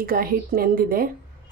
ಈಗ ಹಿಟ್ಟು ನೆಂದಿದೆ,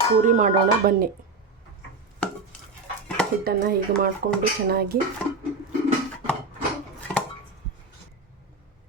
ಪೂರಿ ಮಾಡೋಣ ಬನ್ನಿ. ಹಿಟ್ಟನ್ನು ಹೀಗೆ ಮಾಡಿಕೊಂಡು ಚೆನ್ನಾಗಿ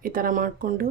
ಈ ಥರ ಮಾಡಿಕೊಂಡು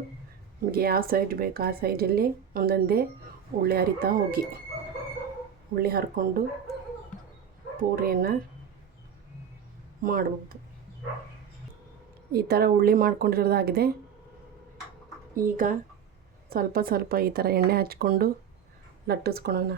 ನಿಮಗೆ ಯಾವ ಸೈಜ್ ಬೇಕು ಆ ಸೈಜಲ್ಲಿ ಒಂದೊಂದೇ ಉಳ್ಳಿ ಹರಿತಾ ಹೋಗಿ. ಉಳ್ಳಿ ಹರ್ಕೊಂಡು ಪೂರಿಯನ್ನು ಮಾಡ್ಬೋದು. ಈ ಥರ ಉಳ್ಳಿ ಮಾಡ್ಕೊಂಡಿರೋದಾಗಿದೆ. ಈಗ ಸ್ವಲ್ಪ ಸ್ವಲ್ಪ ಈ ಥರ ಎಣ್ಣೆ ಹಚ್ಕೊಂಡು ಲಟ್ಟಿಸ್ಕೊಳ್ಳೋಣ.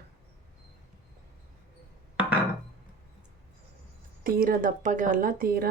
ತೀರ ದಪ್ಪಗಲ್ಲ, ತೀರ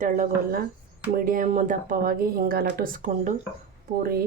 ತೆಳ್ಳಗಲ್ಲ, ಮೀಡಿಯಮ್ ದಪ್ಪವಾಗಿ ಹಿಂಗೆ ಲಟ್ಟಿಸ್ಕೊಂಡು ಪೂರಿ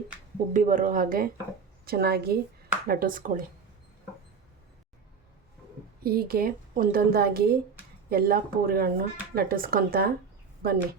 ಉಬ್ಬಿ ಬರೋ ಹಾಗೆ ಚೆನ್ನಾಗಿ ಲಟ್ಟಿಸ್ಕೊಳ್ಳಿ. ಹೀಗೆ ಒಂದೊಂದಾಗಿ ಎಲ್ಲ ಪೂರಿಗಳನ್ನು ಲಟ್ಟಿಸ್ಕೊತ ಬನ್ನಿ.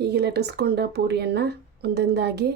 ಹೀಗೆ ಲಟ್ಟಿಸ್ಕೊಂಡ ಪೂರಿಯನ್ನು ಒಂದೊಂದಾಗಿ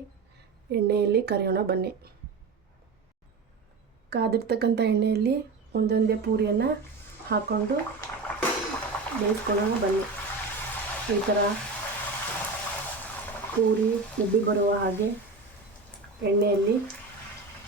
ಎಣ್ಣೆಯಲ್ಲಿ ಕರಿಯೋಣ ಬನ್ನಿ. ಕಾದಿರ್ತಕ್ಕಂಥ ಎಣ್ಣೆಯಲ್ಲಿ ಒಂದೊಂದೇ ಪೂರಿಯನ್ನು ಹಾಕ್ಕೊಂಡು ಬೇಯಿಸ್ಕೊಳ್ಳೋಣ ಬನ್ನಿ. ಈ ಥರ ಪೂರಿ ಉಬ್ಬಿ ಬರುವ ಹಾಗೆ ಎಣ್ಣೆಯಲ್ಲಿ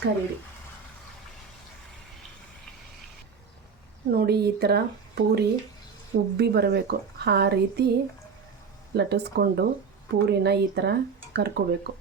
ಕರೀರಿ. ನೋಡಿ, ಈ ಥರ ಪೂರಿ ಉಬ್ಬಿ ಬರಬೇಕು. ಆ ರೀತಿ ಲಟ್ಟಿಸ್ಕೊಂಡು ಪೂರಿನ ಈ ಥರ ಕರ್ಕೋಬೇಕು.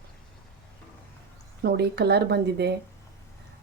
ನೋಡಿ, ಕಲರ್ ಬಂದಿದೆ,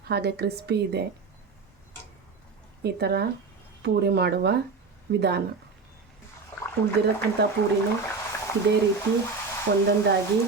ಹಾಗೆ ಕ್ರಿಸ್ಪಿ ಇದೆ. ಈ ಥರ ಪೂರಿ ಮಾಡುವ ವಿಧಾನ. ಉಳಿದಿರತಕ್ಕಂಥ ಪೂರಿನೂ ಇದೇ ರೀತಿ ಒಂದೊಂದಾಗಿ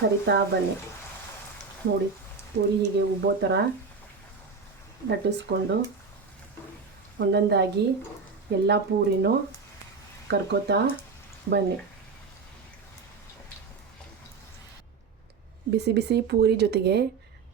ಕರಿತಾ ಬನ್ನಿ. ನೋಡಿ, ಪೂರಿ ಹೀಗೆ ಉಬ್ಬೋ ಥರ ಲಟ್ಟಿಸ್ಕೊಂಡು ಒಂದೊಂದಾಗಿ ಎಲ್ಲ ಪೂರಿನೂ ಕರ್ಕೋತಾ ಬನ್ನಿ. ಬಿಸಿ ಬಿಸಿ ಪೂರಿ ಜೊತೆಗೆ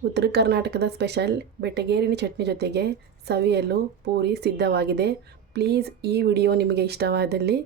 ಉತ್ತರ ಕರ್ನಾಟಕದ ಸ್ಪೆಷಲ್ ಬೆಟ್ಟಗೇರಿನ ಚಟ್ನಿ ಜೊತೆಗೆ ಸವಿಯಲು ಪೂರಿ ಸಿದ್ಧವಾಗಿದೆ. ಪ್ಲೀಸ್ ಈ ವಿಡಿಯೋ ನಿಮಗೆ ಇಷ್ಟವಾದಲ್ಲಿ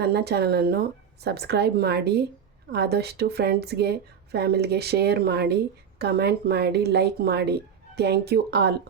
ನನ್ನ ಚಾನಲನ್ನು ಸಬ್ಸ್ಕ್ರೈಬ್ ಮಾಡಿ, ಆದಷ್ಟು ಫ್ರೆಂಡ್ಸ್ಗೆ ಫ್ಯಾಮಿಲಿಗೆ ಶೇರ್ ಮಾಡಿ, ಕಮೆಂಟ್ ಮಾಡಿ, ಲೈಕ್ ಮಾಡಿ. Thank you all.